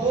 2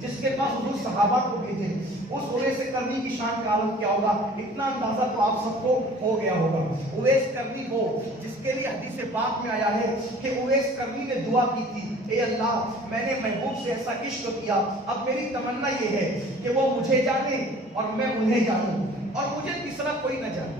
جس کے پاس حضور صحابہ کو بھیجے، اس اویس کرنی کی شان کا عالم کیا ہوگا، اتنا اندازہ تو آپ سب کو ہو گیا ہوگا۔ اویس کرنی وہ جس کے لیے حدیث پاک میں آیا ہے کہ اویس کرنی نے دعا کی تھی، اے اللہ میں نے محبوب سے ایسا عشق کیا، اب میری تمنا یہ ہے کہ وہ مجھے جانے اور میں انہیں جانوں اور مجھے تیسرا کوئی نہ جانے،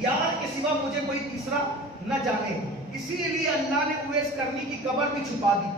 یار کے سوا مجھے کوئی تیسرا نہ جانے۔ اسی لیے اللہ نے اویس کرنی کی قبر بھی چھپا دی۔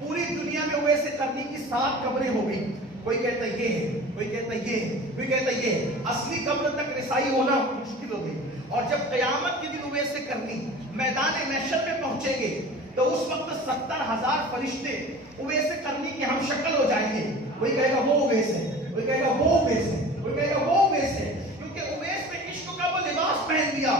پوری دنیا میں اویس کرنی کی 7 قبریں ہو گئی، کوئی کہتا یہ ہے، کوئی کہتا یہ ہے، کوئی کہتا یہ ہے، اصلی قبر تک رسائی ہونا مشکل ہو گئی۔ اور جب قیامت کے دن اویس کرنی میدان محشر میں پہنچیں گے تو اس وقت 70,000 فرشتے اویس کرنی کے ہم شکل ہو جائیں گے۔ کوئی کہے گا وہ اویس ہے، کوئی کہے گا وہ اویس ہے، کوئی کہے گا وہ اویس ہے، کیونکہ اویس نے عشق کا وہ لباس پہن لیا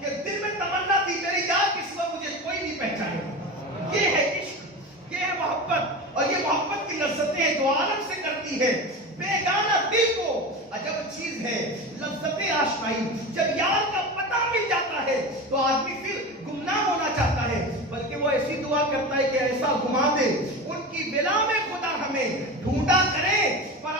کہ دل میں تمنا تھی میری یار کے سوا مجھے کوئی نہیں پہچانے گا۔ یہ ہے عشق، یہ ہے محبت، اور یہ محبت کی لذتیں دو عالم سے کرتی ہے۔ بیگانہ دل کو عجب چیز ہے لذتیں آشنائی، جب یار کا پتہ مل جاتا ہے تو آدمی پھر گمنام ہونا چاہتا ہے، بلکہ وہ ایسی دعا کرتا ہے کہ ایسا گھما دے ان کی بلا میں خدا ہمیں ڈھونڈا کرے پر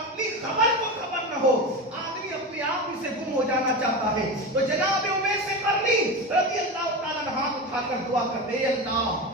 اپنی خبر کو خبر نہ ہو۔ آدمی اپنے آپ ہی سے گم ہو جانا چاہتا ہے، تو جناب اویس کرنی رضی اللہ تعالیٰ عنہ ہاتھ اٹھا کر دعا کرتے، اے اللہ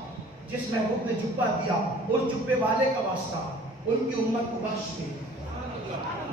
جس محبوب نے جبہ دیا اس جبے والے کا واسطہ ان کی امت کو بخش دے۔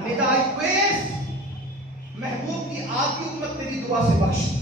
ندائے اویس محبوب کی آدھی امت تیری دعا سے بخش دی،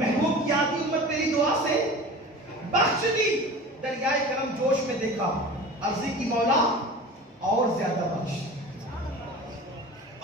محبوب کی آدھی امت تیری دعا سے بخش دی۔ دریائے کرم جوش میں دیکھا، عرضی کی مولا اور زیادہ بخش،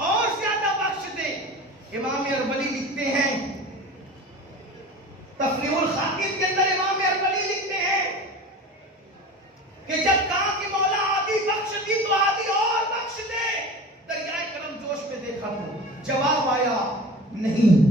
اور زیادہ بخش دے۔ امام اربلی لکھتے ہیں تفریح الخاطر کے اندر، امام اربلی لکھتے ہیں کہ جب کہا کہ مولا آدھی بخش دی تو آدھی اور بخش دے، دریائے کرم جوش میں دیکھا تو جواب آیا نہیں،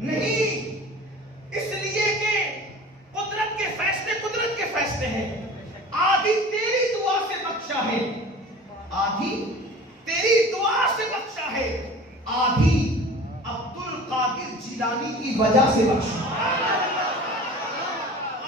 نہیں، اس لیے کہ قدرت کے فیصلے ہیں۔ آدھی تیری دعا سے بخشا ہے، آدھی تیری دعا سے بخشا ہے، آدھی عبد القادر جیلانی کی وجہ سے بخشا،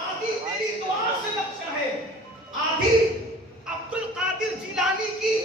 آدھی تیری دعا سے بخشا ہے، آدھی عبد القادر جیلانی کی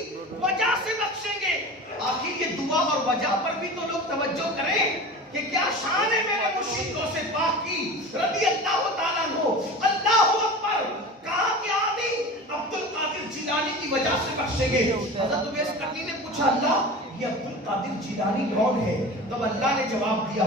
وجہ سے بخشیں گے۔ آخر یہ دعا اور وجہ پر بھی تو لوگ توجہ کریں کہ کیا شان ہے میرے مرشد غوث پاک کی رضی اللہ تعالیٰ عنہ۔ اللہ اکبر، کہا کہ آدھی عبد القادر جیلانی کی وجہ سے بخشیں گے۔ حضرت اویس کرنی نے پوچھا اللہ یہ عبد القادر جیلانی کون ہے؟ تب اللہ نے جواب دیا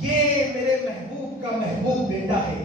یہ میرے محبوب کا محبوب بیٹا ہے،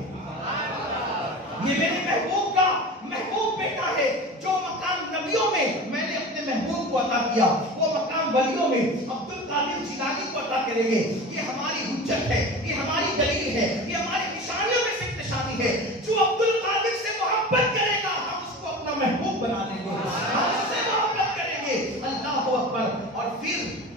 یہ میرے محبوب کا محبوب بیٹا ہے۔ جو مقام نبیوں میں میں نے اپنے محبوب کو عطا کیا، وہ مقام ولیوں میں عبد القادر جیلانی کو عطا کریں گے۔ یہ ہماری حجت ہے، یہ ہماری دلیل ہے، یہ ہماری نشانیوں میں سے ایک نشانی ہے۔ جو عبد القادر سے محبت کرے گا ہم اس کو اپنا محبوب بنا لیں گے، ہم اس سے محبت کریں گے۔ اللہ اکبر۔ اور پھر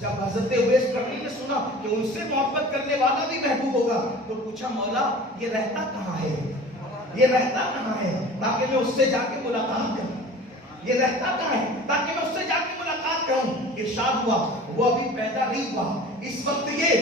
جب حضرت اویس کرنی نے سنا کہ ان سے محبت کرنے والا بھی محبوب ہوگا تو پوچھا مولا یہ رہتا کہاں ہے، یہ رہتا کہاں ہے تاکہ میں اس سے جا کے ملاقات کروں، یہ رہتا کہاں ہے تاکہ میں اس سے جا کے ملاقات کروں۔ ارشاد ہوا وہ ابھی پیدا نہیں ہوا، اس وقت یہ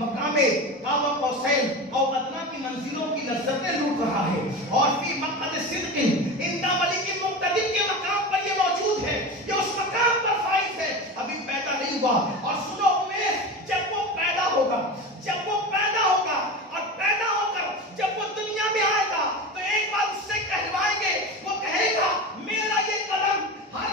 مقام قاب قوسین اور ادنیٰ کی منزلوں کی لذتیں لوٹ رہا ہے، اور فی مقعد صدق عند ملک مقتدر کے مقام پر یہ موجود ہے، یہ اس مقام پر فائز ہے، ابھی پیدا نہیں ہوا۔ اور سنو اویس، جب وہ پیدا ہوگا، جب وہ پیدا ہوگا اور پیدا ہو کر جب وہ دنیا میں آئے گا تو ایک بات اس سے کہلوائیں گے، وہ کہے گا میرا یہ قدم ہر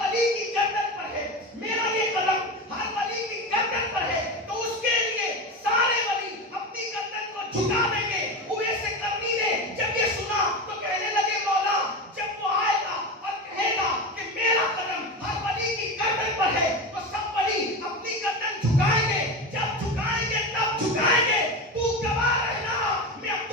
ولی کی گردن پر ہے، میرا یہ قدم ہر ولی کی گردن پر ہے، تو اس کے لیے سارے ولی اپنی گردن کو جھکا دیں گے۔ اویس کرنی نے جب یہ سنا تو کہنے لگے مولا جب وہ آئے گا اور کہے گا کہ میرا قدم ہر ولی کی گردن پر ہے تو سب ولی اپنی گردن جھکائیں گے، جب جھکائیں گے تب جھکائیں گے۔ تو گواہ رہنا میں عبد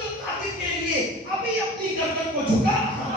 القادر کے لیے ابھی اپنی گردن کو جھکا رہا ہوں،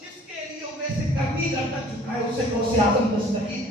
جس کے لیے اویس کرنی گردن جھکائے اسے غوث اعظم دستگیر۔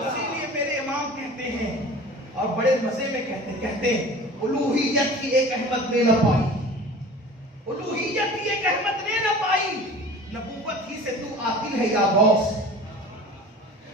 اسی لیے میرے امام کہتے ہیں اور بڑے مزے میں کہتے ہیں الوہیت کی ایک احمد نے نہ پائی، الوہیت کی ایک احمد نے نہ پائی، نبوت ہی سے تو عاقل ہے یا غوث،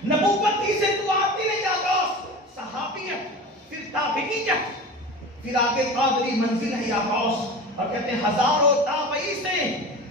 نبوت ہی سے تو عاقل ہے یا غوث، صحابیت پھر تابعیت پھر آگے قادری منزل ہے یا غوث۔ اور کہتے ہیں ہزاروں تابعی سے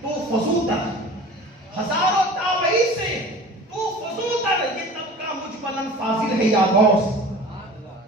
تو فضو تک ہزاروں تابعی سے تو فضوتر یہ طبقہ مجھ بلند فاضل ہے یا غوث.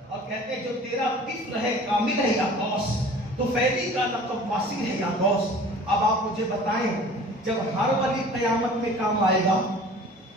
اور کہتے ہیں جو تیرا طفل ہے کامل ہے یا غوث, تو فیضی کا لقب واصل ہے یا غوث. اب آپ مجھے بتائیں جب ہر ولی قیامت میں کام آئے گا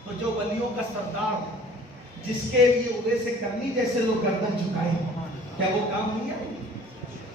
تو جو ولیوں کا سردار جس کے لیے ادھر سے کرنی جیسے لوگ گردن جھکائے کیا وہ کام نہیں آئے؟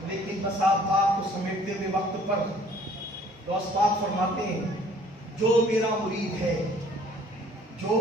لیکن بس آپ بات کو سمیٹتے ہوئے وقت پر غوث پاک فرماتے ہیں جو میرا مرید ہے, جو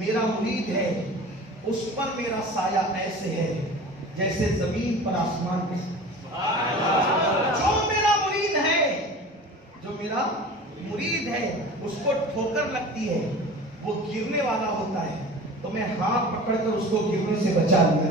میرا مرید ہے اس پر میرا سایہ ایسے ہے جیسے زمین پر آسمان پہ. جو میرا مرید ہے, جو میرا مرید ہے اس کو ٹھوکر لگتی ہے وہ گرنے والا ہوتا ہے تو میں ہاتھ پکڑ کر اس کو گرنے سے بچا لیا.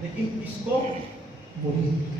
لیکن اس کو مرید.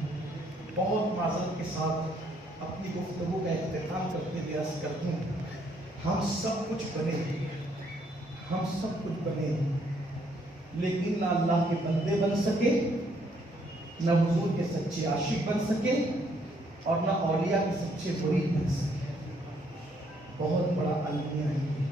بہت معذرت کے ساتھ اپنی گفتگو کا اختتام کرتے ہوئے عرض کرتا ہوں ہم سب کچھ بنے ہیں, ہم سب کچھ بنے ہیں, لیکن نہ اللہ کے بندے بن سکے, نہ حضور کے سچے عاشق بن سکے, اور نہ اولیاء کے سچے مرید بن سکے. بہت بڑا المیہ ہے.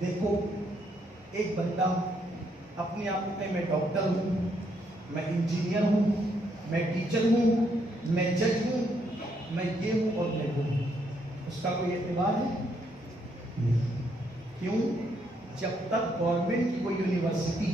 دیکھو ایک بندہ اپنے آپ کو کہ میں ڈاکٹر ہوں, میں انجینئر ہوں, میں ٹیچر ہوں, میں جج ہوں, میں یہ ہوں اور میں وہ ہوں, اس کا کوئی اعتبار ہے؟ کیوں؟ جب تک گورنمنٹ کی کوئی یونیورسٹی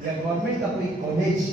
یا گورنمنٹ کا کوئی کالج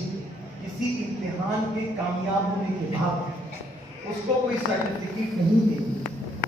کسی امتحان کے کامیاب ہونے کے بعد اس کو کوئی سرٹیفکیٹ نہیں دے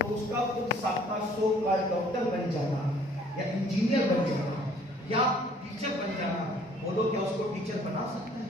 تو اس کا خود ساختہ سو کا ڈاکٹر بن جانا یا انجینئر بن جانا یا ٹیچر بن جانا, بولو کیا اس کو ٹیچر بنا سکتا ہے,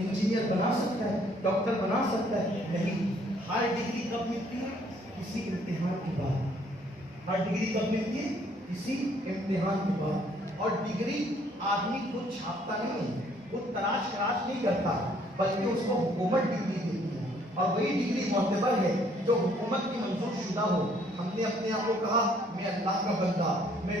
انجینئر بنا سکتا ہے, ڈاکٹر بنا سکتا ہے؟ نہیں. ہر ڈگری کب ملتی ہے؟ کسی امتحان کے بعد. ہر ڈگری کب ملتی ہے؟ کسی امتحان کے بعد. اور ڈگری آدمی خود چھاپتا نہیں ہے, خود تلاش نہیں کرتا, بلکہ اس کو حکومت ڈگری دیتی ہے, اور وہی ڈگری معتبر ہے جو حکومت کی منظور شدہ ہو. ہم نے اپنے آپ کو کہا میں اللہ کا بندہ, میں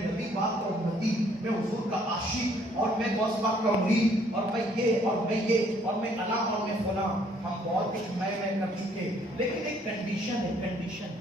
نبی پاک کا امتی, میں حضور کا عاشق, اور میں غوث پاک کا مرید, اور میں یہ اور میں یہ اور میں انا اور میں فلاں. ہم بہت کچھ میں کر چکے, لیکن ایک کنڈیشن ہے. کنڈیشن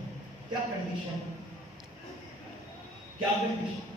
کیا؟ کنڈیشن کیا؟ کنڈیشن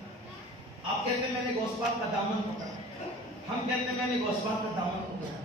آپ کہتے ہیں میں نے غوث پاک کا دامن پکڑا, ہم کہتے ہیں میں نے غوث پاک کا دامن پکڑا.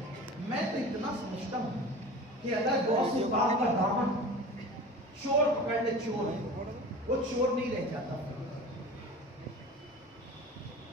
میں تو اتنا سمجھتا ہوں کہ اگر غوث پاک کا دامن چور پکڑ لے, چور وہ چور نہیں رہ جاتا.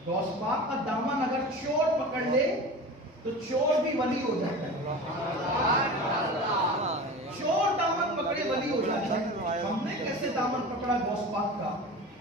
غوث پاک کا دامن اگر چور پکڑ لے تو چور بھی ولی ہو جاتا ہے. چور دامن پکڑے ولی ہو جاتا ہے. ہم نے کیسے دامن پکڑا غوث پاک کا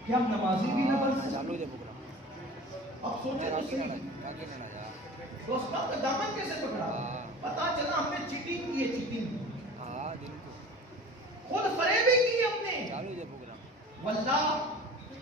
کہ ہم نمازی بھی نہ بن سکتے؟ اب سوچے تو صحیح, غوث پاک کا دامن کیسے پکڑا؟ پتا چلا ہم نے چیٹنگ کی ہے, چیٹنگ, خود فریبی کی ہم نے. واللہ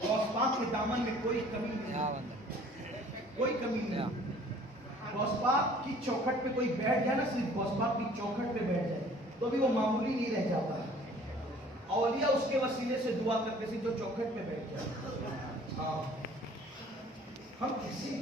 غوث پاک کے دامن میں کوئی کمی نہیں, کوئی کمی نہیں. غوث پاک کی چوکھٹ پہ کوئی بیٹھ جائے نا, صرف غوث پاک کی چوکھٹ پہ بیٹھ جائے تو بھی وہ معمولی نہیں رہ جاتا. اولیاء اس کے وسیلے سے دعا کرتے تھے جو چوکھٹ پہ بیٹھ جائے. ہاں ہم کسی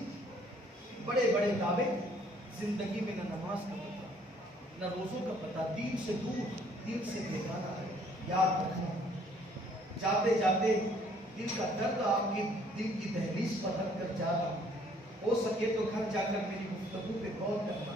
بڑے بڑے دعوے, زندگی میں نہ نماز کا پتہ, نہ روزوں کا پتہ, دین سے دور, دین سے بیگانہ. یاد رکھنا جاتے جاتے دل کا درد آپ کے دل کی دہلیز پر رکھ کر جانا. ہو سکے تو گھر جا کر میری گفتگو پہ غور کرنا.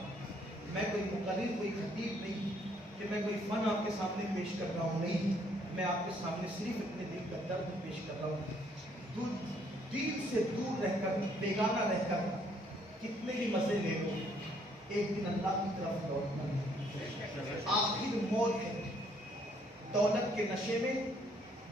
میں کوئی مقرر, کوئی خطیب نہیں کہ میں کوئی فن آپ کے سامنے پیش کر رہا ہوں, نہیں. میں آپ کے سامنے صرف اپنے دل کا درد پیش کر رہا ہوں. دین سے دور رہ کر, بیگانہ رہ کر کتنے ہی مزے لے لو, ایک دن اللہ کی طرف لوٹنا ہے. آخر موت ہے. دولت کے نشے میں,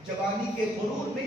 جوانی کے غرور میں,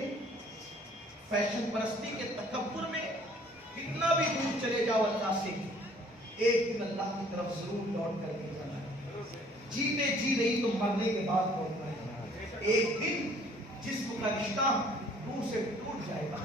فیشن پرستی کے تکبر میں کتنا بھی دور چلے جاؤ اللہ سے, ایک دن اللہ کی طرف ضرور لوٹ کر کے جانا ہے. جیتے جی رہی تو مرنے کے بعد لوٹنا ہے. ایک دن جسم کا رشتہ روح سے ٹوٹ جائے گا.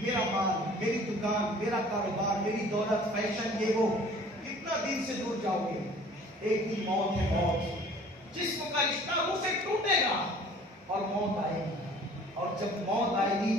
میرا مال, میری دکان, میرا کاروبار, میری دولت, فیشن, یہ وہ, کتنا دن سے دور جاؤ گے. ایک دن موت ہے, موت. جسم کا رشتہ روح سے ٹوٹے گا اور موت آئے گی. اور جب موت آئے گی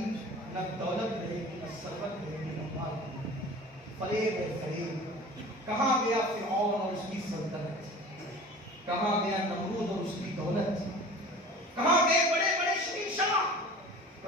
نہ دولت رہے گی, نہ ثروت رہے گی, نہ مال. فریب ہے فریب. کہاں گیا فرعون اور اس کی سلطنت, کہاں گیا نمرود اور اس کی دولت, کہاں گئے بڑے بڑے شہنشاہ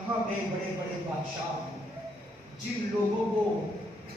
کہاں گئے بڑے بڑے بادشاہ جن لوگوں کو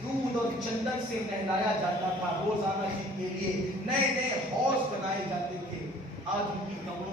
دودھ اور چندن سے نہلایا جاتا تھا، روزانہ جن کے لیے نئے نئے حوض بنائے جاتے تھے، آج ان کی قبروں